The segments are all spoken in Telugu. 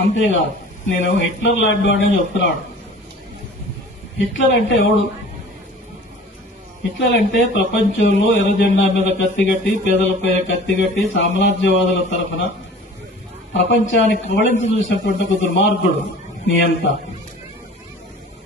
అంతేకాదు నేను హిట్లర్ లాంటి వాడని చెప్తున్నాడు. హిట్లర్ అంటే ఎవడు? హిట్లర్ అంటే ప్రపంచంలో ఎర్ర జెండా మీద కత్తిగట్టి, పేదలపై కత్తిగట్టి, సామ్రాజ్యవాదుల తరఫున ప్రపంచాన్ని కవళించి చూసినటువంటి ఒక దుర్మార్గుడు నియంత.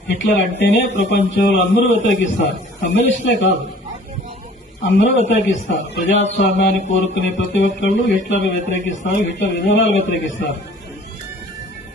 హిట్లర్ అంటేనే ప్రపంచంలో అందరూ వ్యతిరేకిస్తారు. కమ్యూనిస్టులే కాదు, అందరూ వ్యతిరేకిస్తారు. ప్రజాస్వామ్యాన్ని కోరుకునే ప్రతి ఒక్కళ్ళు హిట్లర్ వ్యతిరేకిస్తారు, హిట్లర్ విధానాలు వ్యతిరేకిస్తారు.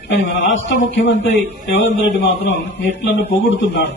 కానీ మన రాష్ట్ర ముఖ్యమంత్రి రేవంత్ రెడ్డి మాత్రం హిట్లర్ను పొగుడుతున్నాడు.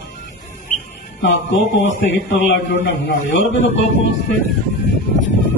నాకు కోపం వస్తే హిట్లర్ లాంటి అంటున్నాడు. ఎవరి మీద కోపం వస్తే?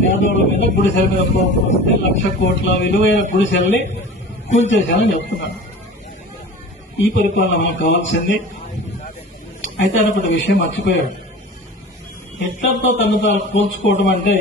పేదోళ్ల మీద, గుడిసెల మీద కోపం వస్తే 1,00,000 కోట్ల విలువైన గుడిసెల్ని కూల్చేశానని చెప్తున్నాడు. ఈ పరిపాలన మనకు కావాల్సింది. అయితే ఆయన ఒకటి విషయం మర్చిపోయాడు. హిట్లర్తో తను పోల్చుకోవడం అంటే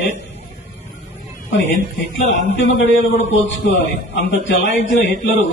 మరి హిట్లర్ అంతిమ గడియలు కూడా పోల్చుకోవాలి. అంత చలాయించిన హిట్లరు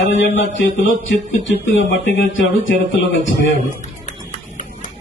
ఎర్ర జెండా చేతిలో చిత్తుగా మట్టి గెలిచాడు, చరిత్రలో కలిసిపోయాడు.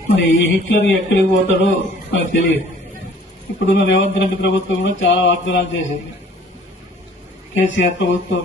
మరి ఈ హిట్లర్ ఎక్కడికి పోతాడో నాకు తెలియదు. ఇప్పుడున్న రేవంత్ రెడ్డి ప్రభుత్వం కూడా చాలా వాగ్దానాలు చేసింది. కేసీఆర్ ప్రభుత్వం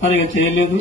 సరిగా చేయలేదు.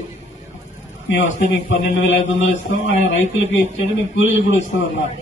మేము వస్తే మీకు 12,500 ఇస్తాం, ఆయన రైతులకు ఇచ్చాడు, మేము కూలీలు కూడా ఇస్తామన్నారు.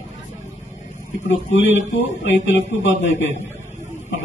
ఇప్పుడు కూలీలకు రైతులకు బంద్ అయిపోయింది.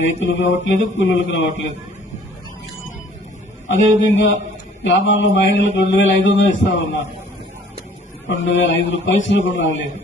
రైతులకు రావట్లేదు, కూలీలకు రావట్లేదు. అదేవిధంగా గ్రామాల్లో మహిళలకు 2,500 ఇస్తామన్నారు. 2,005 పైసలు కూడా రాలేదు.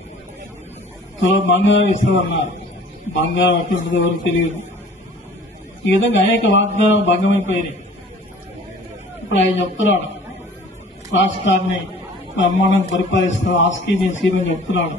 తులం బంగారం ఇస్తామన్నారు. బంగారం అట్లుంటుంది ఎవరికి తెలియదు. ఈ విధంగా అనేక వాగ్దానాలు భంగమైపోయినాయి. ఇప్పుడు ఆయన చెప్తున్నాడు రాష్ట్రాన్ని బ్రహ్మాండంగా పరిపాలిస్తాం, ఆస్కీ సీమని చెప్తున్నాడు.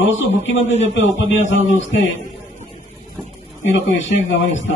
రోజు ముఖ్యమంత్రి చెప్పే ఉపన్యాసాలు చూస్తే మీరు ఒక విషయం గమనిస్తారు.